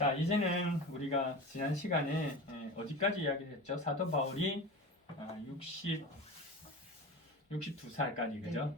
자, 이제는 우리가 지난 시간에 어디까지 이야기를 했죠? 사도 바울이 62살까지, 그죠?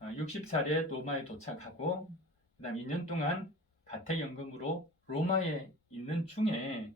60살에 로마에 도착하고, 그 다음 2년 동안 가택연금으로 로마에 있는 중에,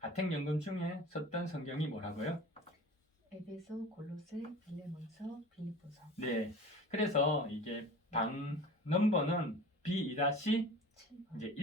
가택연금 중에 썼던 성경이 뭐라고요? 에베소, 골로새, 빌레몬서, 빌립보서. 네. 그래서 이게 방 넘버는 B2- 7번. 이제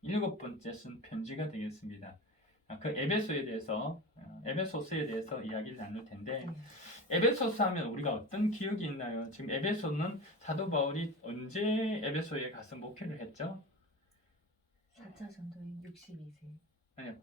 일곱 번째 쓴 편지가 되겠습니다. 그 에베소서에 대해서 이야기를 나눌 텐데, 에베소서 하면 우리가 어떤 기억이 있나요? 지금 에베소는 사도 바울이 언제 에베소에 가서 목회를 했죠? 4차 전도인 62세. 아니요,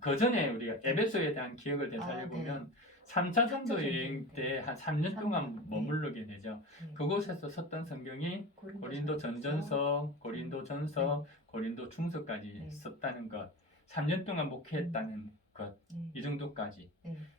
그 전에 우리가 에베소에 대한 기억을 되살려보면 3차 전도 여행 때 한 3년 동안 머무르게 되죠. 그곳에서 썼던 성경이 고린도 전전서, 고린도 전서, 고린도 중서까지 썼다는 것, 3년 동안 목회했다는 것, 이 정도까지.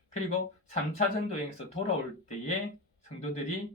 그리고 3차 전도 여행에서 돌아올 때에 성도들이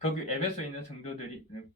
거기 에베소에 있는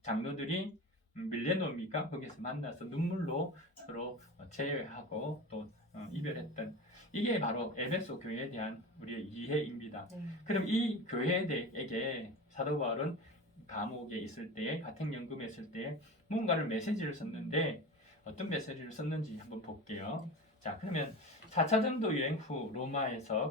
장로들이 밀레노입니까? 거기서 만나서 눈물로 서로 제외하고 또 이별했던, 이게 바로 에베소 교회에 대한 우리의 이해입니다. 그럼 이 교회에게 사도 바울은 감옥에 있을 때에, 가택연금에 있을 때에 뭔가를 메시지를 썼는데, 어떤 메시지를 썼는지 한번 볼게요. 자, 그러면 4차 전도 여행 후 로마에서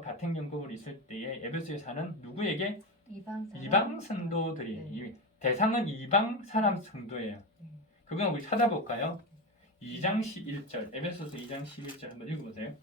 가택연금으로 있을 때에 에베소에 사는 누구에게? 이방 성도들이. 대상은 이방 사람 성도예요. 그건 우리 찾아볼까요? 2장 11절, 에베소서 2장 11절 한번 읽어보세요.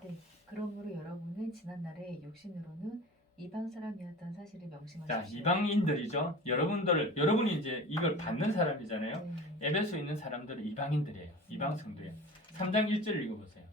그러므로 여러분은 지난날에 육신으로는 이방 사람이었던 사실을 명심하십시오. 자, 이방인들이죠. 여러분이 이제 이걸 받는 사람이잖아요. 에베소에 있는 사람들은 이방인들이에요. 이방 성도예요. 3장 1절 읽어보세요.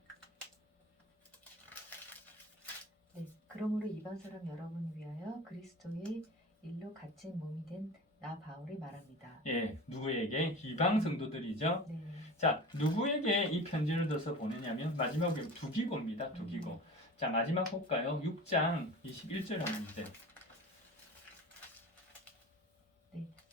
그러므로 이방 사람 여러분을 위하여 그리스도의 일로 갇힌 몸이 된 나 바울이 말합니다. 예, 누구에게? 이방 성도들이죠. 자, 누구에게 이 편지를 써서 보내냐면 마지막에 두기고입니다. 두기고. 자, 마지막 볼까요? 6장 21절 한번 주세요.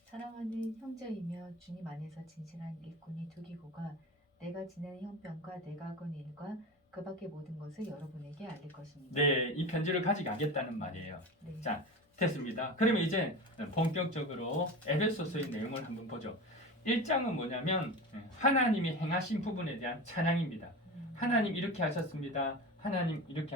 사랑하는 형제이며 주님 안에서 진실한 일꾼이 두기고가 내가 지낸 형편과 내가 하건 일과 그 밖의 모든 것을 여러분에게 알릴 것입니다. 네, 이 편지를 가져가겠다는 말이에요. 자, 됐습니다. 그러면 이제 본격적으로 에베소서의 내용을 한번 보죠. 1장은 뭐냐면 하나님이 행하신 부분에 대한 찬양입니다. 하나님 이렇게 하셨습니다. 하나님 이렇게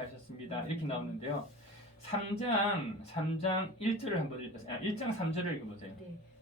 하셨습니다. 이렇게 나오는데요. 3장 1절을 한번 읽으세요. 1장 3절을 읽어보세요.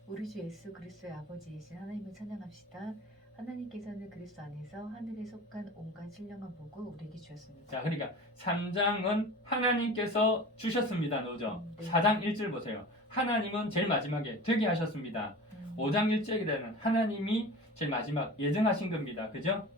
우리 주 예수 그리스도의 아버지이신 하나님을 찬양합시다. 하나님께서는 그리스도 안에서 하늘에 속한 온갖 신령한 복을 우리에게 주셨습니다. 자, 그러니까 3장은 하나님께서 주셨습니다. 노죠. 4장 1절 보세요. 하나님은 제일 마지막에 되게 하셨습니다. 5장 1절에는 하나님이 제일 마지막 예정하신 겁니다. 그죠?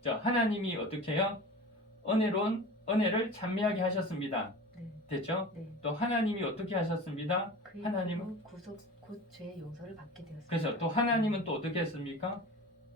자, 하나님이 어떻게 해요? 은혜를 찬미하게 하셨습니다. 됐죠? 또 하나님이 어떻게 하셨습니다? 하나님은 구속 곧 죄의 용서를 받게 되었습니다. 그래서 또 하나님은 또 어떻게 했습니까?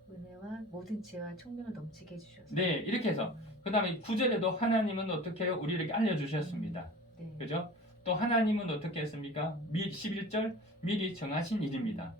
은혜와 모든 지혜와 총명을 넘치게 해주셨습니다. 네, 이렇게 해서 그 다음에 9절에도 하나님은 어떻게 해요? 우리에게 알려주셨습니다. 그죠? 또 하나님은 어떻게 했습니까? 11절 미리 정하신 일입니다.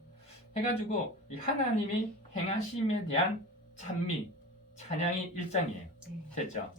해가지고 이 하나님이 행하심에 대한 찬양이 1장이에요. 됐죠?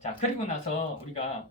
자, 그리고 나서 우리가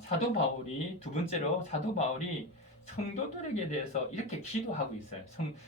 사도 바울이 두 번째로 사도 바울이 성도들에게 대해서 이렇게 기도하고 있어요.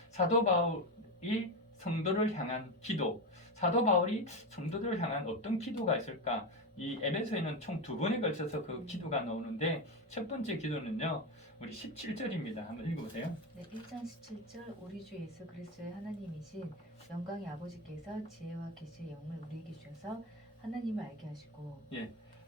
사도 바울이 성도를 향한 기도. 사도 바울이 성도들을 향한 어떤 기도가 있을까? 이 에베소에는 총 2번에 걸쳐서 그 기도가 나오는데 첫 번째 기도는요. 우리 17절입니다. 한번 읽어보세요. 1장 17절 우리 주 예수 그리스도의 하나님이신 영광의 아버지께서 지혜와 계시의 영을 우리에게 주셔서 하나님을 알게 하시고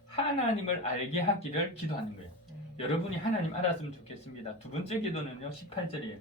하나님을 알게 하기를 기도하는 거예요. 여러분이 하나님 알았으면 좋겠습니다. 두 번째 기도는요. 18절이에요.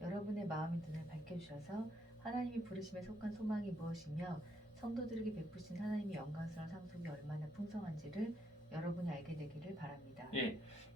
여러분의 마음의 눈을 밝혀주셔서 하나님이 부르심에 속한 소망이 무엇이며 성도들에게 베푸신 하나님의 영광스러운 상속이 얼마나 풍성한지를 여러분이 알게 되기를 바랍니다.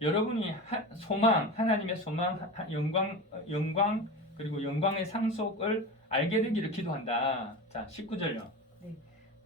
여러분이 하나님의 소망, 영광 그리고 영광의 상속을 알게 되기를 기도한다. 자, 19절요.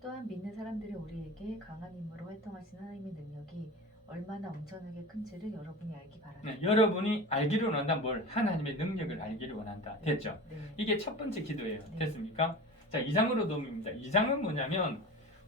또한 믿는 사람들이 우리에게 강한 힘으로 활동하신 하나님의 능력이 얼마나 엄청나게 큰지를 여러분이 알기 바랍니다. 여러분이 알기를 원한다. 뭘? 하나님의 능력을 알기를 원한다. 됐죠? 이게 첫 번째 기도예요. 됐습니까? 자, 2장으로 넘깁니다. 2장은 뭐냐면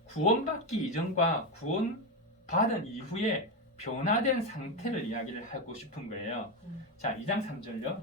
구원받기 이전과 구원받은 이후에 변화된 상태를 이야기를 하고 싶은 거예요. 자, 2장 3절요.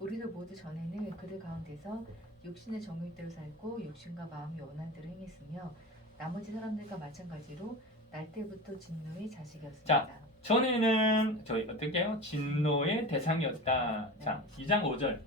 우리도 모두 전에는 그들 가운데서 육신의 정욕대로 살고 육신과 마음이 원한 대로 행했으며 나머지 사람들과 마찬가지로 날 때부터 진노의 자식이었습니다. 자, 전에는 저희 어떻게 해요? 진노의 대상이었다. 자, 2장 5절.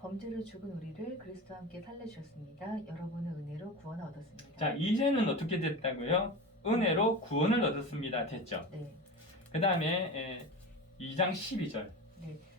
범죄로 죽은 우리를 그리스도와 함께 살려주셨습니다. 여러분은 은혜로 구원을 얻었습니다. 자, 이제는 어떻게 됐다고요? 은혜로 구원을 얻었습니다. 됐죠? 네. 그 다음에 2장 12절.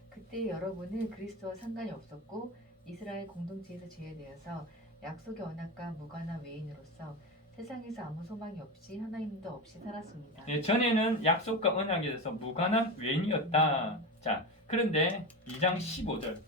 그때 여러분은 그리스도와 상관이 없었고 이스라엘 공동체에서 제외되어서 약속의 언약과 무관한 외인으로서 세상에서 아무 소망이 없이 하나님도 없이 살았습니다. 예, 전에는 약속과 언약에 대해서 무관한 외인이었다. 자, 그런데 2장 15절.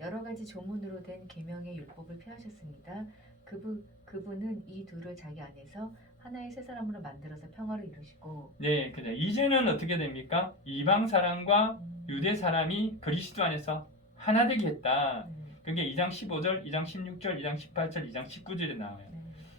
여러 가지 조문으로 된 계명의 율법을 폐하셨습니다. 그분은 이 둘을 자기 안에서 하나의 새 사람으로 만들어서 평화를 이루시고. 네, 그죠. 이제는 어떻게 됩니까? 이방 사람과 유대 사람이 그리스도 안에서 하나 되게 했다. 그게 2장 15절, 2장 16절, 2장 18절, 2장 19절에 나와요.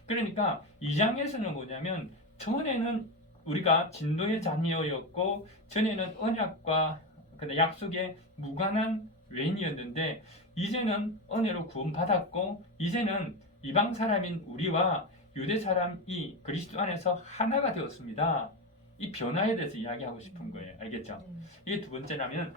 그러니까 2장에서는 뭐냐면 전에는 우리가 진노의 자녀였고 전에는 언약과 약속에 무관한 외인이었는데 이제는 은혜로 구원받았고 이제는 이방 사람인 우리와 유대 사람이 그리스도 안에서 하나가 되었습니다. 이 변화에 대해서 이야기하고 싶은 거예요. 알겠죠? 이게 두 번째라면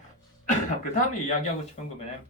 그 다음에 이야기하고 싶은 거는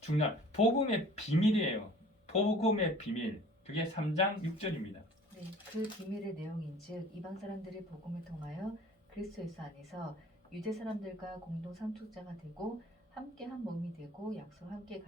중요한 복음의 비밀이에요. 복음의 비밀. 그게 3장 6절입니다. 네, 그 비밀의 내용인즉 이방 사람들이 복음을 통하여 그리스도 예수 안에서 유대 사람들과 공동 상속자가 되고 함께 한 몸이 되고 약속 함께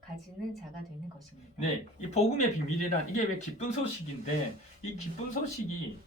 가지는 자가 되는 것입니다. 네, 이 복음의 비밀이란 이게 왜 기쁜 소식인데 이 기쁜 소식이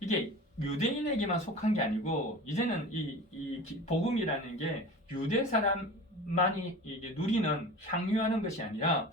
이게 유대인에게만 속한 게 아니고 이제는 이 복음이라는 게 유대 사람만이 이게 누리는 향유하는 것이 아니라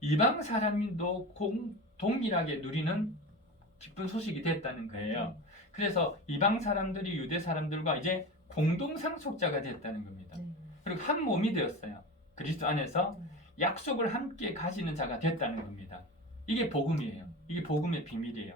이방 사람도 동일하게 누리는 기쁜 소식이 됐다는 거예요. 그래서 이방 사람들이 유대 사람들과 이제 공동 상속자가 됐다는 겁니다. 그리고 한 몸이 되었어요. 그리스도 안에서 약속을 함께 가지는 자가 됐다는 겁니다. 이게 복음이에요. 이게 복음의 비밀이에요.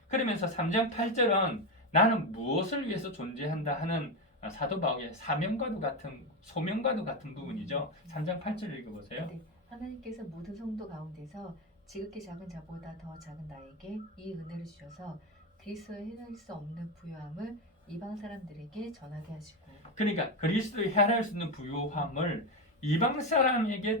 그러면서 3장 8절은 나는 무엇을 위해서 존재한다 하는 사도 바울의 사명과도 같은 소명과도 같은 부분이죠. 3장 8절 읽어보세요. 네, 하나님께서 모든 성도 가운데서 지극히 작은 자보다 더 작은 나에게 이 은혜를 주셔서 그리스도의 헤아릴 수 없는 부요함을 이방 사람들에게 전하게 하시고. 그러니까 그리스도의 헤아릴 수 있는 부요함을 이방 사람에게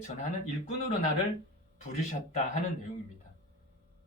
전하는 일꾼으로 나를 부르셨다 하는 내용입니다.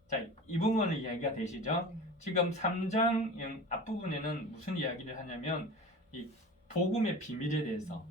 자, 이 부분은 이야기가 되시죠? 지금 3장 앞부분에는 무슨 이야기를 하냐면 이 복음의 비밀에 대해서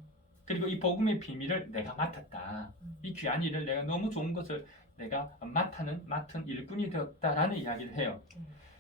그리고 이 복음의 비밀을 내가 맡았다. 이 귀한 일을 내가 너무 좋은 것을 내가 맡은 일꾼이 되었다라는 이야기를 해요.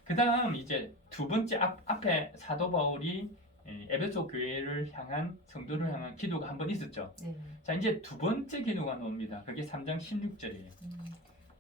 그 다음 이제 두 번째 앞에 사도 바울이 에베소 교회를 향한 성도를 향한 기도가 한 번 있었죠. 자, 이제 두 번째 기도가 나옵니다. 그게 3장 16절이에요.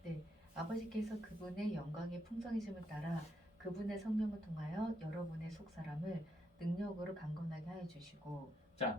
네, 아버지께서 그분의 영광의 풍성이심을 따라 그분의 성령을 통하여 여러분의 속 사람을 능력으로 강건하게 하여 주시고. 자,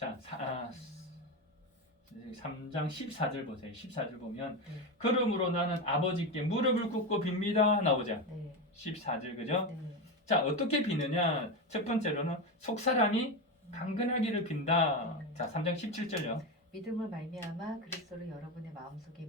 3장 14절 보세요. 14절 보면 그러므로 나는 아버지께 무릎을 꿇고 빕니다 나오죠. 14절 그죠? 자, 어떻게 비느냐? 첫 번째로는 속 사람이 강건하기를 빈다. 자, 3장 17절요. 믿음을 말미암아 그리스도를 여러분의 마음속에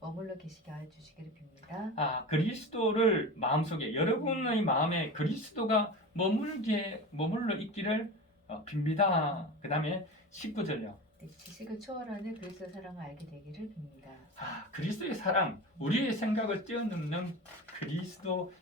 머물러 계시게 하여 주시기를 빕니다. 아, 그리스도를 마음속에 여러분의 마음에 그리스도가 머물러 있기를 빕니다. 그 다음에 19절요. 네, 지식을 초월하는 그리스도의 사랑을 알게 되기를 빕니다. 아, 그리스도의 사랑, 우리의 생각을 뛰어넘는 그리스도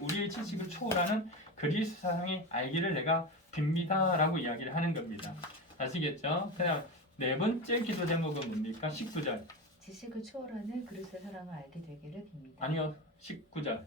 우리의 지식을 초월하는 그리스도 사랑의 알기를 내가 빕니다라고 이야기를 하는 겁니다. 아시겠죠? 그다음 네 번째 기도 제목은 뭡니까? 19절. 지식을 초월하는 그리스도의 사랑을 알게 되기를 빕니다. 아니요, 19절.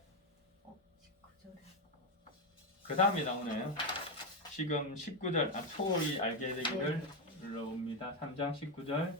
19절에. 그 다음에 나오네요. 지금 19절 초월이 알게 되기를 올라옵니다. 3장 19절.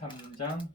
3장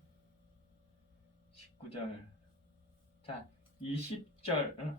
19절. 자, 20절.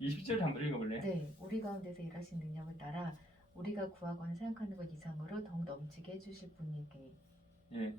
20절 한번 읽어볼래요? 네, 우리 가운데서 일하신 능력을 따라 우리가 구하거나 생각하는 것 이상으로 더욱 넘치게 해주실 분에게. 예,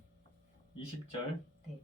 20절. 네.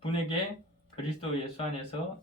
분에게 그리스도 예수 안에서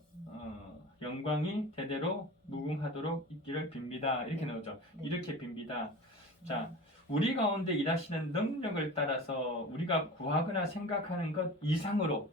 영광이 대대로 무궁하도록 있기를 빕니다. 이렇게 네. 나오죠. 네. 이렇게 빕니다. 자, 우리 가운데 일하시는 능력을 따라서 우리가 구하거나 생각하는 것 이상으로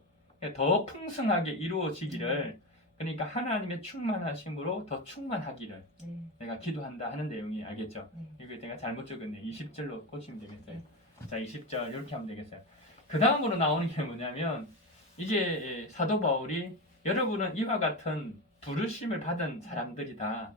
더 풍성하게 이루어지기를, 그러니까 하나님의 충만하심으로 더 충만하기를 네. 내가 기도한다 하는 내용이, 알겠죠? 네. 이거 내가 잘못 적었네. 20절로 꽂히면 되겠어요. 네. 자, 20절 이렇게 하면 되겠어요. 그 다음으로 나오는 게 뭐냐면, 이제 사도 바울이 여러분은 이와 같은 부르심을 받은 사람들이다.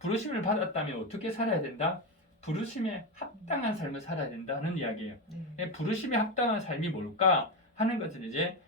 부르심을 받았다면 어떻게 살아야 된다? 부르심에 합당한 삶을 살아야 된다는 이야기예요. 네. 부르심에 합당한 삶이 뭘까 하는 것을 이제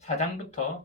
4장부터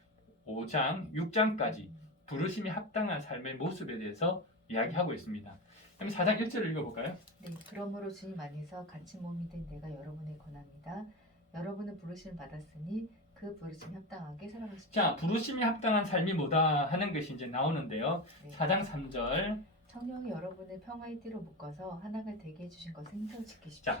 5장, 6장까지 부르심에 합당한 삶의 모습에 대해서 이야기하고 있습니다. 그럼 4장 1절을 읽어볼까요? 네. 그러므로 주님 안에서 같이 몸이 된 내가 여러분에 권합니다. 여러분은 부르심을 받았으니 그 부르심에 합당하게 살아가십시오. 자, 부르심에 합당한 삶이 뭐다 하는 것이 이제 나오는데요. 네. 4장 3절. 성령이 여러분을 평화의 띠로 묶어서 하나가 되게 해주신 것을 힘써 지키십시오. 자,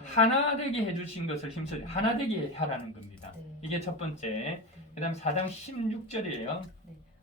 하나 되게 해주신 것을 힘써 하나 되게 하라는 겁니다. 네. 이게 첫 번째. 그 다음 4장 16절이에요.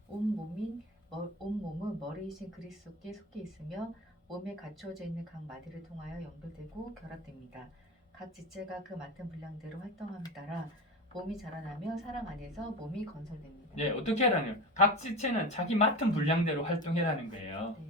온 몸은 머리이신 그리스도께 속해 있으며 몸에 갖추어져 있는 각 마디를 통하여 연결되고 결합됩니다. 각 지체가 그 맡은 분량대로 활동함에 따라 몸이 자라나며 사랑 안에서 몸이 건설됩니다. 네, 어떻게 하라는 거예요? 각 지체는 자기 맡은 분량대로 활동해라는 거예요. 네.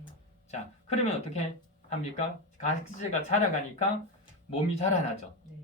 자, 그러면 어떻게 합니까? 각 지체가 자라가니까 몸이 자라나죠. 네.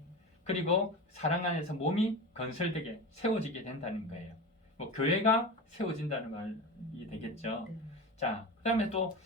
그리고 사랑 안에서 몸이 건설되게 세워지게 된다는 거예요. 뭐 교회가 세워진다는 말이 되겠죠. 네. 자, 그다음에 또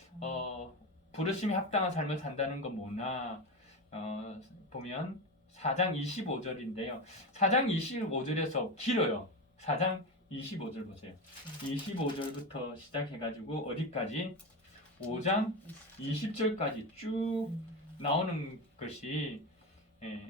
부르심이 합당한 삶을 산다는 건 뭐나 보면 4장 25절인데요. 4장 25절에서 길어요. 4장 25절 보세요. 25절부터 시작해가지고 어디까지? 5장 20절까지 쭉 나오는 것이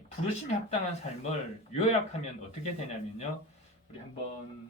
부르심에 합당한 삶을 요약하면 어떻게 되냐면요. 우리 한번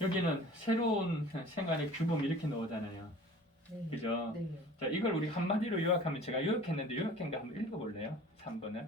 여기는 새로운 생활의 규범 이렇게 나오잖아요. 네. 그죠? 네. 자, 이걸 우리 한마디로 요약하면, 제가 요약했는데 요약한 거 한번 읽어볼래요? 3번을.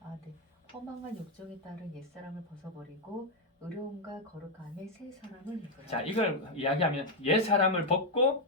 아, 네. 허망한 욕정에 따른 옛사람을 벗어버리고 의로움과 거룩함의 새 사람을 입으라. 자, 이걸 이야기하면 옛 사람을 벗고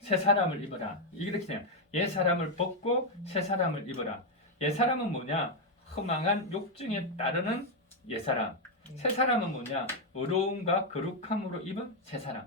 새 사람을 입어라. 이렇게 돼요. 옛 사람을 벗고 새 사람을 입어라. 옛 사람은 뭐냐? 허망한 욕정에 따르는 옛 사람. 네. 새 사람은 뭐냐? 의로움과 거룩함으로 입은 새 사람.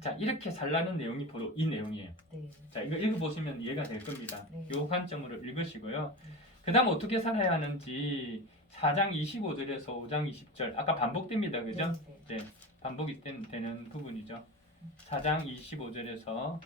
자, 이렇게 살라는 내용이 바로 이 내용이에요. 네. 자, 이거 읽어보시면 이해가 될 겁니다. 네. 요 관점으로 읽으시고요. 그 다음 어떻게 살아야 하는지 4장 25절에서 5장 20절, 아까 반복됩니다. 그죠? 네. 네, 반복이 되는 부분이죠. 4장 25절에서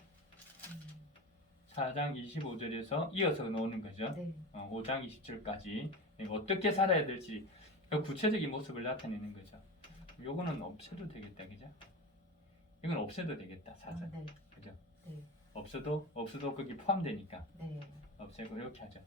4장 25절에서 이어서 나오는 거죠. 네. 5장 20절까지 어떻게 살아야 될지 그 구체적인 모습을 나타내는 거죠. 요거는 없애도 되겠다. 그죠? 이건 없애도 되겠다. 사전. 아, 네. 그죠? 네. 없어도 거기 포함되니까 네. 없애고 이렇게 하죠.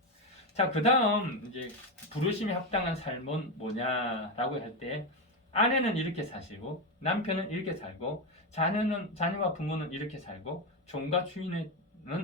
자, 그 다음 이제 부르심에 합당한 삶은 뭐냐라고 할 때, 아내는 이렇게 사시고 남편은 이렇게 살고 자녀와 부모는 이렇게 살고 종과 주인은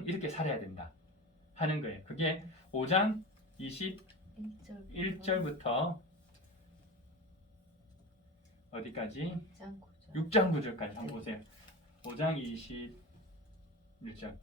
이렇게 살아야 된다 하는 거예요. 그게 5장 21절부터 어디까지? 6장 9절까지 한번 보세요. 5장 21절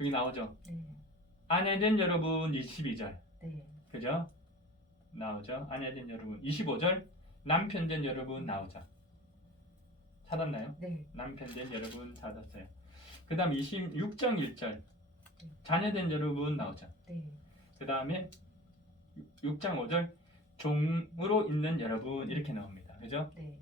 여기 나오죠. 네. 아내된 여러분 22절. 네. 그죠? 나오죠. 아내된 여러분 25절. 남편된 여러분 나오죠. 찾았나요? 네. 남편된 여러분 찾았어요. 그 다음 26장 1절. 자녀된 여러분 나오죠. 네. 그 다음에 6장 5절. 종으로 있는 여러분 이렇게 나옵니다. 그죠? 네.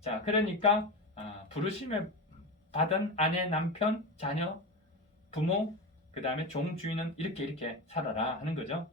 자, 그러니까 부르심을 받은 아내, 남편, 자녀, 부모, 그 다음에 종, 주인은 이렇게 살아라 하는 거죠.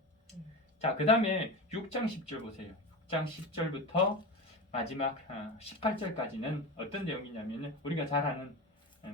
자, 그 다음에 6장 10절 보세요. 6장 10절부터 마지막 18절까지는 어떤 내용이냐면 우리가 잘 아는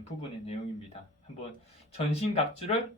부분의 내용입니다. 한번 전신갑주를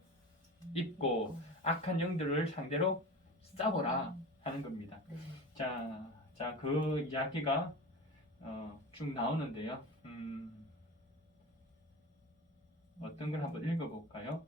입고 악한 영들을 상대로 싸워라 하는 겁니다. 네. 자, 그 이야기가 쭉 나오는데요. 어떤 걸 한번 읽어볼까요?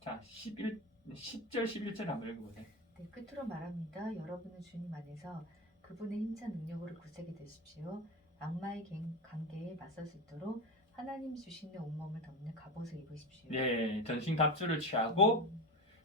자, 10절, 11절 한번 읽어보세요. 네, 끝으로 말합니다. 여러분은 주님 안에서 그분의 힘찬 능력으로 굳세게 되십시오. 악마의 관계에 맞설 수 있도록 하나님 주시는 온몸을 덮는 갑옷을 입으십시오. 네, 전신 갑주를 취하고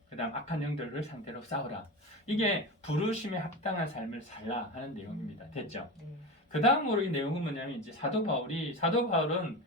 그 다음 악한 영들을 상대로 싸우라. 이게 부르심에 합당한 삶을 살라 하는 내용입니다. 됐죠? 네. 그 다음으로 이 내용은 뭐냐면 이제 사도 바울은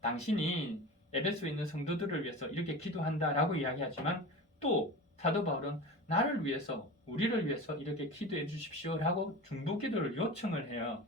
당신이 에베소에 있는 성도들을 위해서 이렇게 기도한다라고 이야기하지만 또 사도 바울은 나를 위해서 우리를 위해서 이렇게 기도해 주십시오라고 중보기도를 요청을 해요.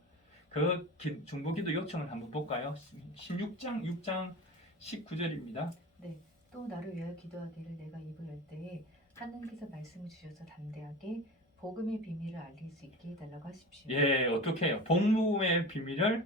그 중보기도 요청을 한번 볼까요? 16장 6장 19절입니다. 네. 또 나를 위하여 기도하기를 내가 입을 열 때에 하나님께서 말씀을 주셔서 담대하게 복음의 비밀을 알릴 수 있게 해달라고 하십시오. 예, 어떻게 해요? 복음의 비밀을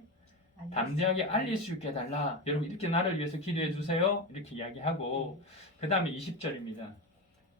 알릴 담대하게 수 알릴 수 있게 해달라. 여러분 이렇게 나를 위해서 기도해 주세요. 이렇게 이야기하고 그 다음에 20절입니다.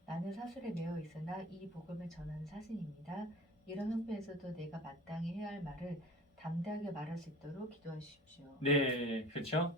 나는 사술에 매여 있으나 이 복음을 전하는 사신입니다. 이런 형편에서도 내가 마땅히 해야 할 말을 담대하게 말할 수 있도록 기도하십시오. 네, 그렇죠.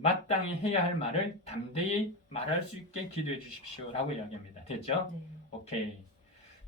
마땅히 해야 할 말을 담대히 말할 수 있게 기도해 주십시오라고 이야기합니다. 됐죠? 네. 오케이.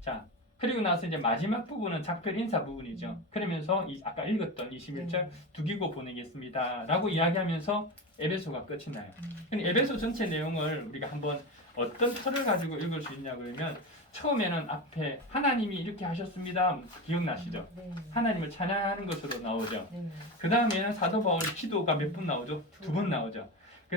자, 그리고 나서 이제 마지막 부분은 작별 인사 부분이죠. 그러면서 아까 읽었던 21절 두기고 보내겠습니다라고 이야기하면서 에베소가 끝이 나요. 근데 에베소 전체 내용을 우리가 한번 어떤 틀을 가지고 읽을 수 있냐 그러면 처음에는 앞에 하나님이 이렇게 하셨습니다. 기억나시죠? 네. 하나님을 찬양하는 것으로 나오죠. 네. 그 다음에는 사도 바울의 기도가 몇 번 나오죠? 2번 나오죠. 그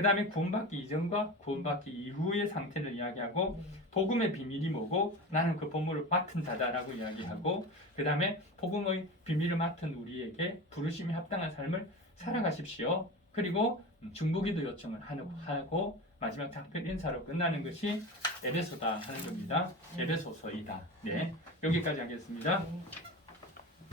다음에 구원받기 이전과 구원받기 이후의 상태를 이야기하고 복음의 비밀이 뭐고 나는 그 본물을 맡은 자다라고 이야기하고 그 다음에 복음의 비밀을 맡은 우리에게 부르심에 합당한 삶을 살아가십시오. 그리고 중보기도 요청을 하고 마지막 작별 인사로 끝나는 것이 에베소다 하는 겁니다. 에베소서이다. 네, 여기까지 하겠습니다. 네.